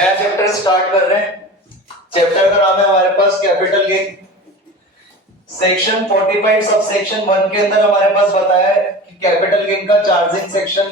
नया chapter start कर रहे हैं। चैप्टर का नाम है हमारे पास capital gain. Section 45 sub section 1 के अंदर हमारे पास बताया है कि कैपिटल गेन का चार्जिंग सेक्शन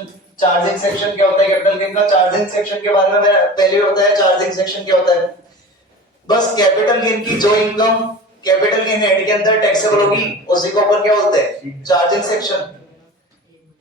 क्या होता है। कैपिटल गेन का चार्जिंग सेक्शन के बारे में मैंने पहले बताया। चार्जिंग सेक्शन क्या होता है, बस कैपिटल गेन की जो इनकम कैपिटल गेन हेड के अंदर टैक्सेबल होगी उसी को अपन क्या बोलते हैं, चार्जिंग सेक्शन।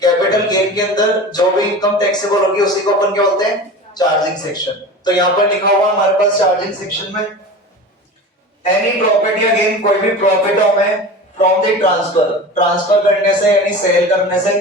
कैपिटल गेन के अंदर जो भी इनकम टैक्सेबल होगी उसी को अपन क्या बोलते हैं, चार्जिंग सेक्शन। तो यहां पर लिखा हुआ हमारे पास चार्जिंग सेक्शन में एनी प्रॉफिट या गेन, कोई भी प्रॉफिट हो हमें फ्रॉम द ट्रांसफर करने से यानी सेल करने से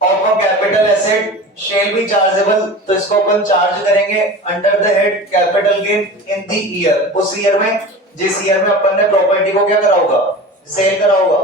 of a capital asset shall be chargeable, तो इसको अपन चार्ज करेंगे under the head capital gain in the year, उस ईयर में जिस ईयर में अपन ने प्रॉपर्टी को क्या करा होगा, सेल करा होगा।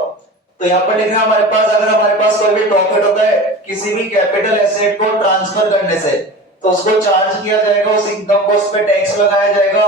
तो यहाँ पर लिखा है हमारे पास अगर हमारे पास कोई भी प्रॉफिट होता है किसी भी कैपिटल एसेट को ट्रांसफर करने से तो उसको चार्ज किया जाएगा, उस इनकम को उस पे टैक्स लगाया जाएगा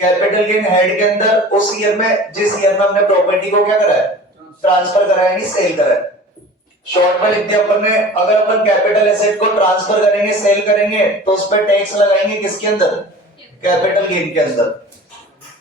कैपिटल गेन हेड के अंदर उस ईयर में जिस ईयर में हमने प्रॉपर्टी को क्या करा है, ट्रांसफर करा है यानी सेल करा है। शॉर्ट में लिख दिया अपन ने, अगर अपन कैपिटल एसेट को ट्रांसफर करेंगे सेल करेंगे तो उस पर टैक्स लगाएंगे किसके अंदर, कैपिटल गेन के अंदर।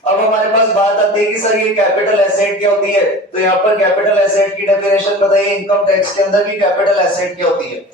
अब हमारे पास बात आती है कि सर ये कैपिटल एसेट क्या होती है, तो यहाँ पर कैपिटल एसेट की डेफिनेशन बताइए इनकम टैक्स के अंदर की कैपिटल एसेट क्या होती है।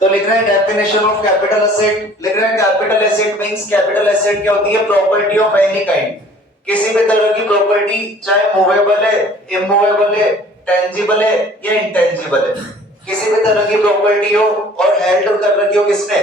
तो लिख रहे हैं डेफिनेशन ऑफ कैपिटल एसेट, लिख रहे हैं capital asset means capital asset क्या होती है, प्रॉपर्टी ऑफ एनी काइंड, किसी भी तरह की प्रॉपर्टी चाहे मूवेबल है, इमूवेबल है, टेंजिबल है या इंटेंजिबल है, किसी भी तरह की प्रॉपर्टी हो और हेल्ड कर रखी हो किसने,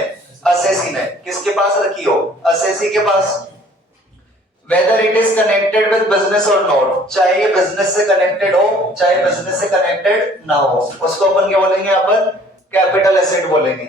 असेसी ने, किसके पास रखी हो, असेसी के पास। Whether it is connected with business और नॉट, चाहे ये बिजनेस से कनेक्टेड हो चाहे बिजनेस से कनेक्टेड ना हो, उसको अपन क्या बोलेंगे यहाँ पर, कैपिटल एसेट बोलेंगे।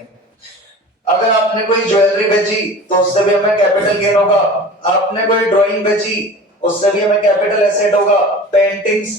अगर आपने कोई ज्वेलरी बेची तो उससे भी हमें कैपिटल गेन होगा, आपने कोई ड्राइंग बेची उससे भी हमें कैपिटल एसेट होगा। पेंटिंग्स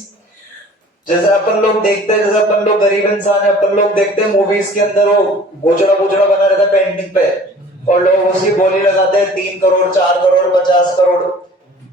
जैसे अपन लोग देखते हैं, जैसे अपन लोग गरीब इंसान है, अपन लोग देखते हैं मूवीज के अंदर वो बोचड़ा बोचड़ा बना रहता है पेंटिंग पे और लोग उसकी बोली लगाते हैं 3 करोड़ 4 करोड़ 50 करोड़,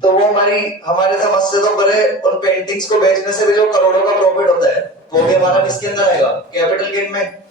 तो वो हमारे समझ से तो बड़े उन पेंटिंग्स को बेचने से भी जो करोड़ों का प्रॉफिट होता है वो भी हमारा किसके अंदर आएगा, कैपिटल गेन में।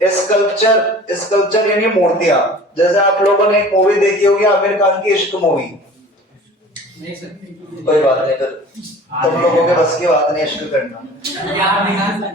स्कल्पचर यानी मूर्तियां, जैसे आप लोगों ने एक मूवी देखी होगी आमिर खान की इश्क मूवी, कोई बात नहीं, कर तुम लोगों के बस की बात नहीं इश्क करना।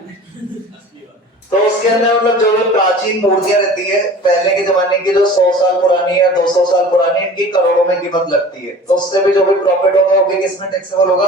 तो उसके अंदर मतलब जो भी प्राचीन मूर्तियां रहती है पहले के जमाने की जो 100 साल पुरानी या 200 साल पुरानी, इनकी करोड़ों में कीमत लगती है, तो उससे भी जो भी प्रॉफिट होगा वो भी किसमें टैक्सेबल होगा,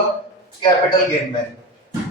कैपिटल गेन में।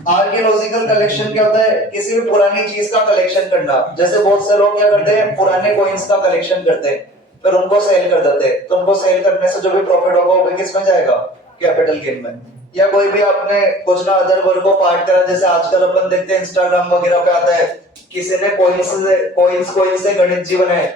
आर्कियोलॉजिकल कलेक्शन क्या होता है, किसी भी पुरानी चीज का कलेक्शन करना, जैसे बहुत से लोग क्या करते हैं पुराने कॉइंस का कलेक्शन करते हैं फिर उनको सेल कर देते हैं, तो उनको सेल करने से जो भी प्रॉफिट होगा वो भी किसमें जाएगा, कैपिटल गेन में। या कोई भी आपने कुछ ना अदर वर्क को पार्ट करा, जैसे आजकल अपन देखते हैं इंस्टाग्राम वगैरह पे आता है किसी ने कोइंस से गणेश जी बनाए,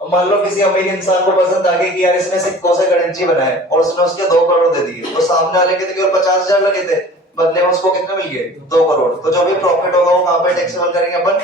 मान लो किसी अमीर इंसान को पसंद आ गई कि यार इसने सिक्कों से गणेश जी बनाए और उसने उसके 2 करोड़ दे दिए, तो सामने वाले के तो केवल 50,000 लगे थे, बदले में उसको कितने मिल गए, 2 करोड़। तो जो भी प्रॉफिट होगा वो कहां पे टैक्सेबल करेंगे अपन,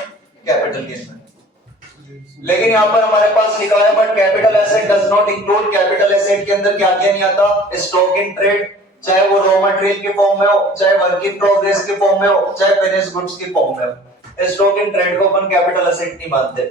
कैपिटल गेन में। लेकिन यहाँ पर हमारे पास लिखा है but capital asset does not include, capital asset के अंदर क्या क्या नहीं आता, स्टॉक इन ट्रेड, चाहे वो रॉ मटेरियल के फॉर्म में हो, चाहे वर्क इन प्रोग्रेस के फॉर्म में हो, चाहे फिनिश्ड गुड्स के फॉर्म में हो, स्टॉक इन ट्रेड को अपन कैपिटल एसेट नहीं मानते।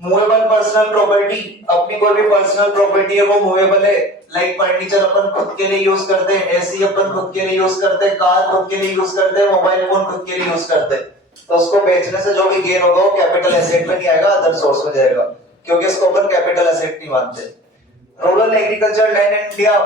मूवेबल पर्सनल प्रॉपर्टी, अपनी कोई भी पर्सनल प्रॉपर्टी है वो मूवेबल है, लाइक फर्नीचर अपन खुद के लिए यूज करते हैं, एसी अपन खुद के लिए यूज करते हैं, कार खुद के लिए यूज करते हैं, मोबाइल फोन खुद के लिए यूज करते हैं, तो उसको बेचने से जो भी गेन होगा वो कैपिटल एसेट में नहीं आएगा, अदर सोर्स में जाएगा, क्योंकि इसको अपन कैपिटल एसेट नहीं मानते। Rural agriculture land in India,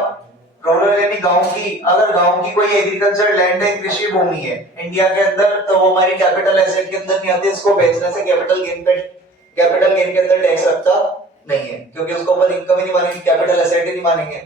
rural यानी गांव की, अगर गांव की कोई एग्रीकल्चर लैंड है, कृषि भूमि है इंडिया के अंदर, तो वो हमारी कैपिटल एसेट के अंदर नहीं आती, इसको बेचने से कैपिटल गेन के अंदर टैक्स लगता नहीं है, क्योंकि उसको अपन इनकम ही नहीं मानेंगे, कैपिटल एसेट ही नहीं मानेंगे।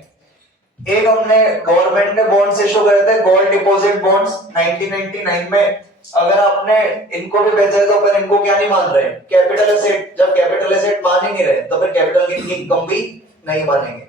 एक हमने गवर्नमेंट ने बॉन्ड्स इशू करे थे, गोल्ड डिपॉजिट बॉन्ड्स 1999 में, अगर आपने इनको भी बेचा है तो अपन इनको क्या नहीं मान रहे, कैपिटल एसेट। जब कैपिटल एसेट मान ही नहीं रहे तो फिर कैपिटल गेन की इनकम भी नहीं मानेंगे।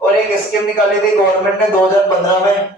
और एक स्कीम निकाली थी गवर्नमेंट ने 2015 में,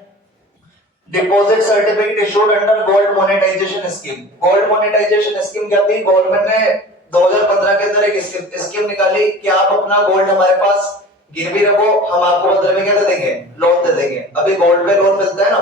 deposit certificate issued under gold monetisation scheme. Gold monetisation scheme क्या थी, गवर्नमेंट ने 2015 के अंदर एक स्कीम निकाली कि आप अपना गोल्ड हमारे पास गिरवी रखो, हम आपको बदले में क्या दे देंगे, लोन दे देंगे। अभी गोल्ड पे लोन मिलता है ना,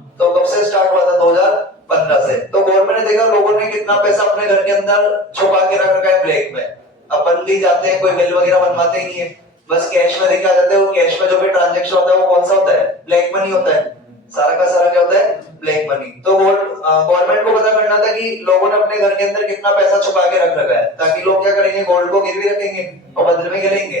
तो कब से स्टार्ट हुआ था, 2015 से। तो गवर्नमेंट ने देखा लोगों ने कितना पैसा अपने घर के अंदर छुपा के रख रखा है ब्लैक में, अपन भी जाते हैं कोई बिल वगैरह बनवाते ही नहीं है, बस कैश में देके आ जाते हैं। वो कैश में जो भी ट्रांजेक्शन होता है वो कौन सा होता है? ब्लैक मनी होता है। सारा का सारा क्या होता है? Black money. तो गवर्नमेंट को पता करना था कि लोगों ने अपने घर के अंदर कितना पैसा छुपा के रख रखा है, ताकि लोग क्या करेंगे, गोल्ड को गिरवी रखेंगे और बदले में क्या लेंगे,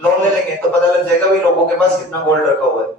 लोन ले लेंगे। तो पता लग जाएगा भी लोगों के पास कितना गोल्ड रखा हुआ है।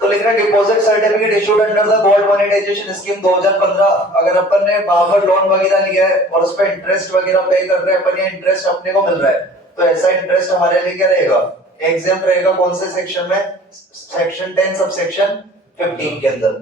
तो लिख रहा है deposit certificate issued under the gold monetisation scheme 2015। अगर अपन ने वहां पर लोन वगैरह लिया है और उस पर इंटरेस्ट वगैरह पे कर रहे हैं अपन, या इंटरेस्ट अपने को मिल रहा है, तो ऐसा इंटरेस्ट हमारे लिए क्या रहेगा? एग्जाम्प्ट रहेगा। कौन से सेक्शन में? सेक्शन 10 सब सेक्शन 15 के अंदर।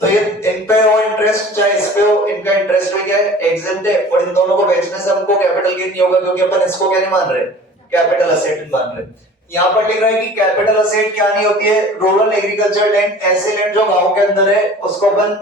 तो ये इन पे हो इंटरेस्ट, चाहे इस पे हो, इनका इंटरेस्ट भी क्या है? एग्जाम्प्ट है। और इन दोनों को बेचने से हमको कैपिटल गेन नहीं होगा, क्योंकि अपन इसको क्या नहीं मान रहे? कैपिटल असेट मान रहे। यहाँ पर लिख रहा है कि कैपिटल असेट क्या नहीं होती है? रूरल एग्रीकल्चर लैंड, ऐसे लैंड जो गांव के अंदर है उसको अपन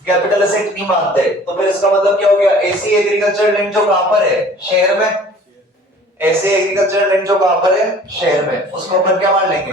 कैपिटल असेट नहीं मानते। तो फिर इसका मतलब क्या हो गया? ऐसी एग्रीकल्चर लैंड जो कहां पर है? शहर में। ऐसे एग्रीकल्चर लैंड जो कहां पर है? शहर में, उसको अपन क्या मान लेंगे?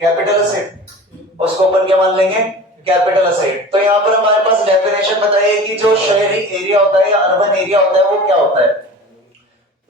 Capital asset. उसको अपन क्या मान लेंगे? Capital asset. तो यहाँ पर हमारे पास डेफिनेशन बताइए कि जो शहरी एरिया होता है या अर्बन एरिया होता है वो क्या होता है।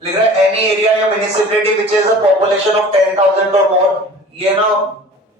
लिख रहा है एनी एरिया या municipality which is a population of 10,000 और मोर। ये ना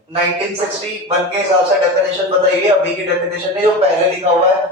1961 के हिसाब से डेफिनेशन बताइए। अभी की डेफिनेशन नहीं, जो पहले लिखा हुआ है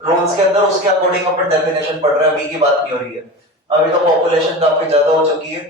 रूल्स के अंदर, उसके अकॉर्डिंग अपन डेफिनेशन पढ़ रहे हैं। अभी की बात नहीं हो रही है, अभी तो पॉपुलेशन काफी ज्यादा हो चुकी है।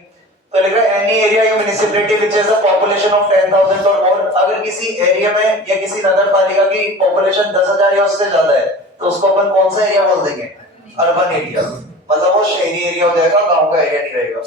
तो लिख रहा है एनी एरिया या municipality which is a population of 10,000 और मोर। अगर किसी एरिया में या किसी नगर पालिका की पॉपुलेशन 10,000 या उससे ज्यादा है, तो उसको अपन कौन सा एरिया बोल देंगे? Urban area. मतलब वो शहरी एरिया हो जाएगा, गांव का एरिया नहीं रहेगा।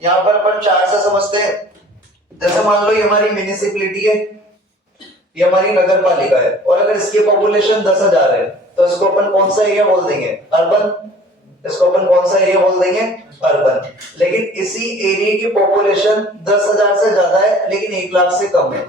यहाँ पर अपन चार से समझते हैं। जैसे मान लो ये हमारी म्युनिसिपैलिटी है, ये हमारी नगर पालिका है, और अगर इसकी पॉपुलेशन 10,000 है, तो इसको अपन कौन सा एरिया बोल देंगे? अर्बन। इसको अपन कौन सा एरिया बोल देंगे? अर्बन। लेकिन इसी एरिया की पॉपुलेशन 10,000 से ज्यादा है लेकिन 1 लाख से कम है।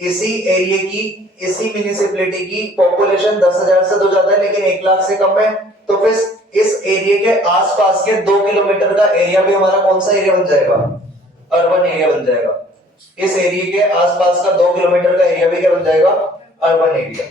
इसी एरिया की, इसी म्युनिसिपैलिटी की पॉपुलेशन 10,000 से तो ज्यादा है लेकिन 1 लाख से कम है, तो फिर इस एरिया के आसपास के 2 किलोमीटर का एरिया भी हमारा कौन सा एरिया बन जाएगा? अर्बन एरिया बन जाएगा। इस एरिया के आसपास का 2 किलोमीटर का एरिया भी क्या बन जाएगा? Urban area.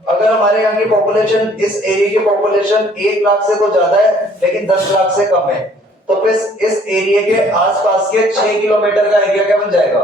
अगर हमारे यहाँ की पॉपुलेशन, इस एरिया की पॉपुलेशन 1 लाख से तो ज्यादा है लेकिन 10 लाख से कम है, तो फिर इस एरिया के आसपास के 6 किलोमीटर का एरिया क्या बन जाएगा?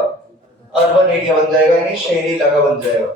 अर्बन एरिया बन जाएगा, यानी शहरी इलाका बन जाएगा।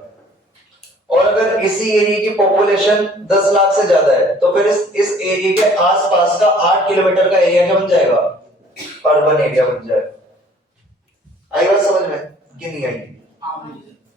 और अगर इसी एरिया की पॉपुलेशन 10 लाख से ज्यादा है, तो फिर इस एरिया के आसपास का 8 किलोमीटर का एरिया क्या बन जाएगा? अर्बन एरिया बन जाएगा। आई बात समझ में कि नहीं आई?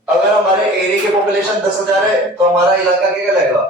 अगर हमारे एरिया की पॉपुलेशन 10,000 है तो हमारा इलाका क्या कहलाएगा?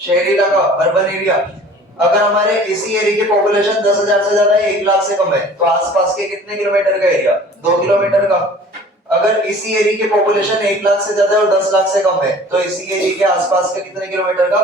शहरी इलाका, अर्बन एरिया। अगर हमारे इसी एरिया की पॉपुलेशन 10,000 से ज्यादा है, 1 लाख से कम है, तो आसपास के कितने किलोमीटर का एरिया? 2 किलोमीटर का। अगर इसी एरिया की पॉपुलेशन 1 लाख से ज्यादा है और 10 लाख से कम है, तो इसी एरिया के आसपास के कितने किलोमीटर का?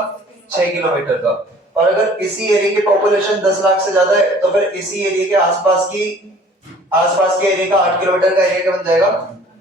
6 किलोमीटर का। और अगर इसी एरिया की पॉपुलेशन 10 लाख से ज्यादा है, तो फिर इसी एरिया के आसपास के एरिया का 8 किलोमीटर का एरिया क्या बन जाएगा?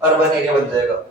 अर्बन एरिया बन जाएगा।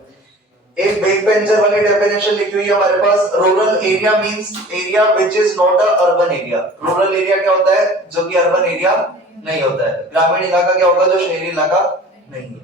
एक बिग पेंसिल वाली डेफिनेशन लिखी हुई है हमारे पास। Rural area means area which is not a urban area. Rural area क्या होता है? जो कि अर्बन एरिया नहीं होता है। ग्रामीण इलाका क्या होगा? जो शहरी इलाका नहीं है।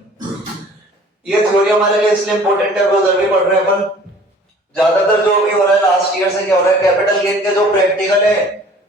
ये थ्योरी हमारे लिए इसलिए इंपॉर्टेंट है, उधर भी पढ़ रहे हैं अपन। ज्यादातर जो भी हो रहा है लास्ट ईयर से क्या हो रहा है, कैपिटल गेन के जो प्रैक्टिकल है,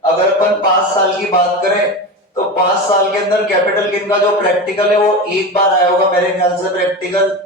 अगर अपन 5 साल की बात करें तो 5 साल के अंदर कैपिटल गेन का जो प्रैक्टिकल है वो एक बार आया होगा मेरे ख्याल से प्रैक्टिकल,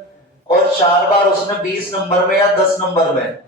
और 4 बार उसने 20 नंबर में या 10 नंबर में,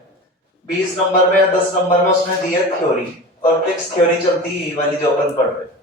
20 नंबर में या 10 नंबर में उसने दी है थ्योरी। और फिक्स थ्योरी चलती है वाली जो अपन पढ़ रहे हैं,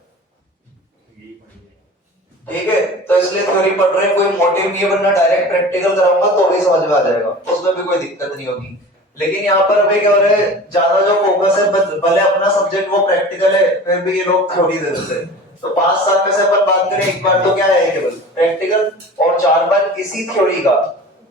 ठीक है। तो इसलिए थ्योरी पढ़ रहे हैं, कोई मोटिव नहीं है, वरना डायरेक्ट प्रैक्टिकल कराऊंगा तो भी समझ में आ जाएगा, उसमें भी कोई दिक्कत नहीं होगी। लेकिन यहाँ पर अभी क्या हो रहा है, ज्यादा जो फोकस है, भले अपना सब्जेक्ट वो प्रैक्टिकल है, फिर भी ये लोग थ्योरी दे देते हैं। तो 5 साल में से अपन बात करें, एक बार तो क्या है केवल प्रैक्टिकल, और 4 बार इसी थ्योरी का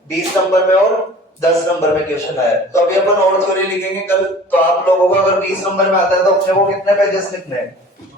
20 नंबर में और 10 नंबर में क्वेश्चन आया। तो अभी अपन और थ्योरी लिखेंगे कल। तो आप लोगों को अगर 20 नंबर में आता है तो अपने को कितने पेजेस लिखने हैं?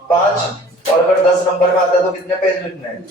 5। और अगर 10 नंबर में आता है तो कितने पेज लिखने हैं?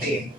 3।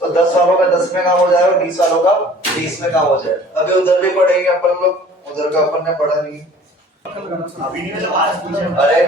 तो 10 वालों का 10 में काम हो जाए और 20 वालों का 20 में काम हो जाए। अभी उधर भी पढ़ेंगे अपन लोग, उधर का अपन ने पढ़ा नहीं। अभी नहीं मतलब आज पूछे। अरे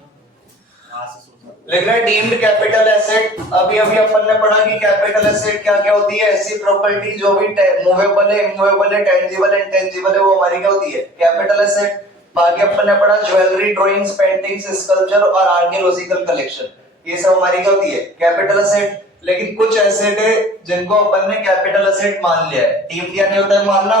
लिख रहा है डीम्ड कैपिटल एसेट। अभी अपन ने पढ़ा कि कैपिटल एसेट क्या क्या होती है। ऐसी प्रॉपर्टी जो भी मूवेबल है, इमूवेबल है, टेंजिबल है, इंटेंजिबल है, वो हमारी क्या होती है? Capital asset. बाकी अपन ने पढ़ा ज्वेलरी, ड्राइंग्स, पेंटिंग्स, स्कल्पचर और आर्कियोलॉजिकल कलेक्शन, ये सब हमारी क्या होती है? Capital asset. लेकिन कुछ एसेट है जिनको अपन ने कैपिटल एसेट मान लिया है। टीम दिया नहीं होता है मानना,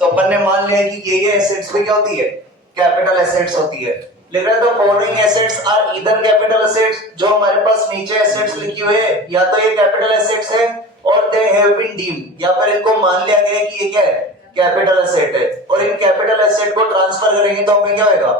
तो अपन ने मान लिया है कि ये एसेट्स भी क्या होती है, कैपिटल एसेट्स होती है। लिख रहा है तो following assets are either capital assets, जो हमारे पास नीचे एसेट्स लिखी हुई है या तो ये कैपिटल एसेट्स है और दे हैव बीन डीम्ड, या फिर इनको मान लिया गया है कि ये क्या है, कैपिटल एसेट है। और इन कैपिटल एसेट को ट्रांसफर करेंगे तो हमें क्या होगा,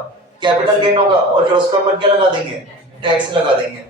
कैपिटल गेन होगा, और फिर उसके ऊपर क्या लगा देंगे, टैक्स लगा देंगे।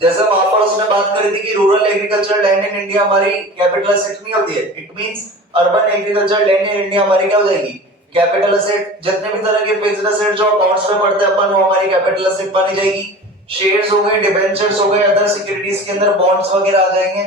जैसे वहां पर उसने बात करी थी कि rural agriculture land in India हमारी कैपिटल एसेट नहीं होती है, it means urban agriculture land in India हमारी क्या हो जाएगी, कैपिटल एसेट। जितने भी तरह के फिक्स्ड एसेट जो अकाउंट्स में पढ़ते हैं अपन, वो हमारी कैपिटल एसेट मानी जाएगी। शेयर्स हो गए, डिबेंचर्स हो गए, अदर सिक्योरिटीज के अंदर बॉन्ड्स वगैरह आ जाएंगे,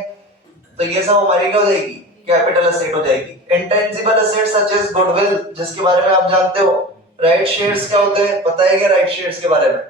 तो ये सब हमारी क्या हो जाएगी, कैपिटल एसेट हो जाएगी। Intangible asset such as goodwill, जिसके बारे में आप जानते हो। राइट शेयर्स क्या होते हैं, पता है क्या राइट शेयर्स के बारे में?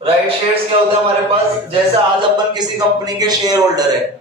राइट शेयर्स क्या होता है हमारे पास, जैसे आज अपन किसी कंपनी के शेयर होल्डर है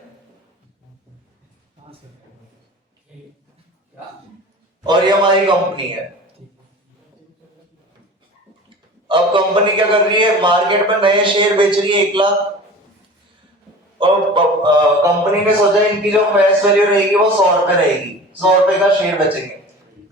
और ये हमारी कंपनी है। अब कंपनी क्या कर रही है, मार्केट में नए शेयर बेच रही है 1 लाख, और कंपनी ने सोचा इनकी जो फेस वैल्यू रहेगी वो 100 रुपए रहेगी, 100 रुपए का शेयर बेचेंगे।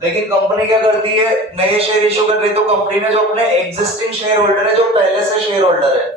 लेकिन कंपनी क्या करती है, नए शेयर इशू कर रही है, तो कंपनी ने जो अपने एग्जिस्टिंग शेयर होल्डर है, जो पहले से शेयर होल्डर है,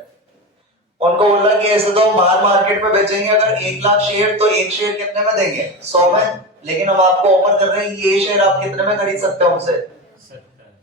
उनको बोला कि ऐसे तो हम बाहर मार्केट में बेचेंगे अगर 1 लाख शेयर, तो एक शेयर कितने में देंगे, 100 में। लेकिन हम आपको ऑफर कर रहे हैं ये शेयर आप कितने में खरीद सकते हो हमसे,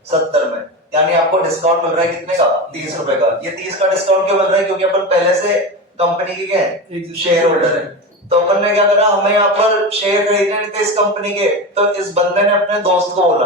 70 में। यानी आपको डिस्काउंट मिल रहा है कितने का, 30 रुपए का। ये 30 का डिस्काउंट क्यों मिल रहा है, क्योंकि अपन पहले से कंपनी के क्या है, शेयर होल्डर है। तो अपन ने क्या करा, हमें यहाँ पर शेयर खरीदने नहीं थे इस कंपनी के, तो इस बंदे ने अपने दोस्त को बोला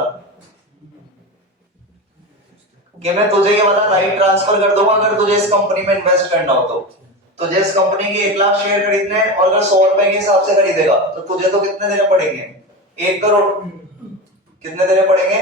कि मैं तुझे ये वाला राइट ट्रांसफर कर दूंगा अगर तुझे इस कंपनी में इन्वेस्ट करना हो। तो तुझे इस कंपनी के 1 लाख शेयर खरीदने हैं, और अगर 100 रुपए के हिसाब से खरीदेगा तो तुझे तो कितने देने पड़ेंगे, 1 करोड़। कितने देने पड़ेंगे,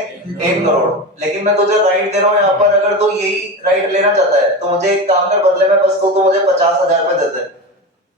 1 करोड़। लेकिन मैं तुझे राइट दे रहा हूँ यहाँ पर, अगर तू यही राइट लेना चाहता है तो मुझे एक काम कर, बदले में बस तू तो मुझे 50,000 रुपए दे दे,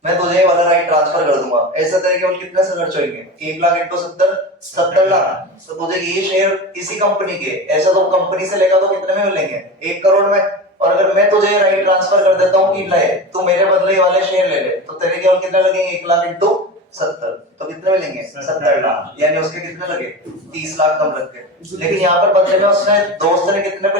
मैं तुझे ये वाला राइट ट्रांसफर कर दूंगा। ऐसे तरीके में कितने से खर्च होंगे, 1 लाख इंटू 70 लाख। तो तुझे ये शेयर इसी कंपनी के, ऐसा तो कंपनी से लेगा तो कितने में मिलेंगे, 1 करोड़ में। और अगर मैं तुझे राइट ट्रांसफर कर देता हूँ कि ले तू मेरे बदले वाले शेयर ले ले, तो तेरे केवल कितने लगेंगे, 1 लाख इंटू 70, तो कितने मिलेंगे, 70 लाख। यानी उसके कितने लगे, 30 लाख कम लग गए। लेकिन यहाँ पर बदले में उसने दोस्त ने कितने पे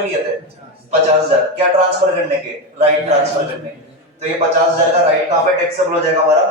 लिए थे, 50,000। क्या ट्रांसफर करने के, राइट ट्रांसफर करने के। तो ये 50,000 का राइट कहाँ पे टैक्सेबल हो जाएगा, हमारा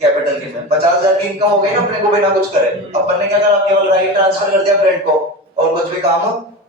कैपिटल गेन में। 50,000 की इनकम हो गई ना अपने को बिना कुछ करे। अपन ने क्या करा, केवल राइट ट्रांसफर कर दिया फ्रेंड को और कुछ भी काम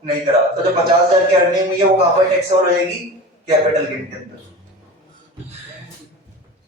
नहीं करा। तो जो 50,000 की अर्निंग हुई है वो कहाँ पर टैक्सेबल हो जाएगी, कैपिटल गेन के अंदर।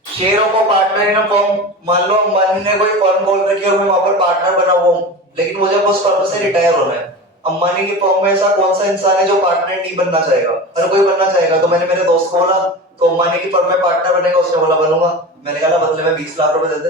शेयरों को पार्टनर इन फर्म, मान लो अंबानी ने कोई फर्म खोल रखी है और मैं वहां पर पार्टनर बना हुआ हूं, लेकिन मुझे उस फर्म से रिटायर होना है। अंबानी की फर्म में ऐसा कौन सा इंसान है जो पार्टनर नहीं बनना चाहेगा, हर कोई बनना चाहेगा। तो मैंने मेरे दोस्त को बोला तो अंबानी की फर्म में पार्टनर बनेगा, उसने बोला बनूंगा। मैंने कहा बदले में 20 लाख रुपए दे दे,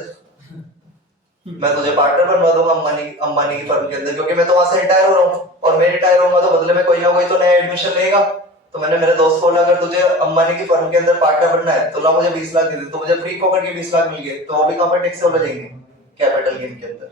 मैं तुझे पार्टनर बनवा दूंगा अंबानी की फर्म के अंदर, क्योंकि मैं तो वहां से रिटायर हो रहा हूँ और मैं रिटायर होऊंगा तो बदले में कोई ना कोई तो नया एडमिशन लेगा। तो मैंने मेरे दोस्त को बोला अगर तुझे अंबानी की फर्म के अंदर पार्टनर बनना है तो ला मुझे 20 लाख दे दे। तो मुझे फ्री पॉकेट के 20 लाख मिल गए, तो वो भी कहां पर टैक्स हो जाएंगे, कैपिटल गेन के अंदर।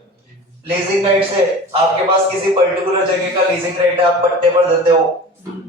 लीजिंग राइट्स है, आपके पास किसी पर्टिकुलर जगह का लीजिंग राइट है, आप पट्टे पर देते हो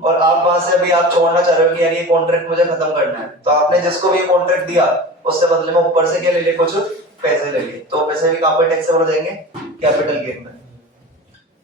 और आप वहां से अभी आप छोड़ना चाह रहे हो कि यार ये कॉन्ट्रैक्ट मुझे खत्म करना है, तो आपने जिसको भी ये कॉन्ट्रैक्ट दिया उससे बदले में ऊपर से क्या ले लिए, कुछ पैसे ले लिए, तो पैसे भी कहां पर टैक्स हो जाएंगे, कैपिटल गेन में।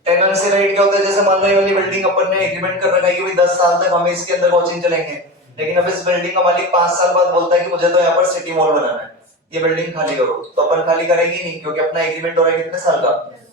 टेनेंसी राइट क्या होता है, जैसे मान लो ये वाली बिल्डिंग अपन ने एग्रीमेंट कर रखा है कि भाई 10 साल तक हम इसके अंदर कोचिंग चलेंगे, लेकिन अब इस बिल्डिंग का मालिक 5 साल बाद बोलता है कि मुझे तो यहाँ पर सिटी मॉल बनाना है, ये बिल्डिंग खाली करो। तो अपन खाली करेंगे नहीं, क्योंकि अपना एग्रीमेंट हो रहा है कितने साल का,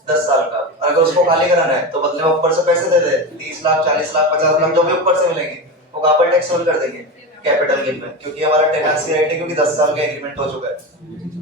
10 साल का। अगर उसको खाली कराना है तो बदले में ऊपर से पैसे दे दे, 30 लाख 40 लाख 50 लाख जो भी ऊपर से मिलेंगे वो कहां पर टैक्स कर देंगे, कैपिटल गेन में, क्योंकि हमारा टेनेंसी राइट है, क्योंकि 10 साल का एग्रीमेंट हो चुका है।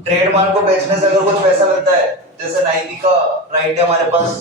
ट्रेडमार्क को बेचने से अगर कुछ पैसा मिलता है, जैसे नाइकी का राइट है हमारे पास,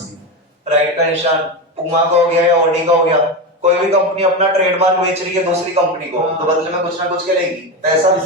राइट का निशान पुमा का हो गया या ऑडी का हो गया, कोई भी कंपनी अपना ट्रेडमार्क बेच रही है दूसरी कंपनी को, तो बदले में कुछ ना कुछ क्या लेगी, पैसा। तो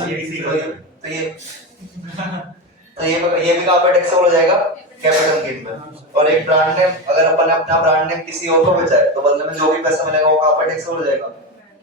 ये भी कहां पर टैक्स हो जाएगा, कैपिटल गेन में। और एक ब्रांड नेम, अगर अपन अपना ब्रांड नेम किसी और को बेचा है तो बदले में जो भी पैसा मिलेगा वो कहां पर टैक्स हो जाएगा,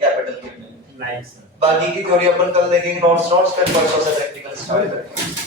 कैपिटल गेन में। बाकी की थ्योरी अपन कल देखेंगे, नोट्स फिर परसों से प्रैक्टिकल स्टार्ट करेंगे।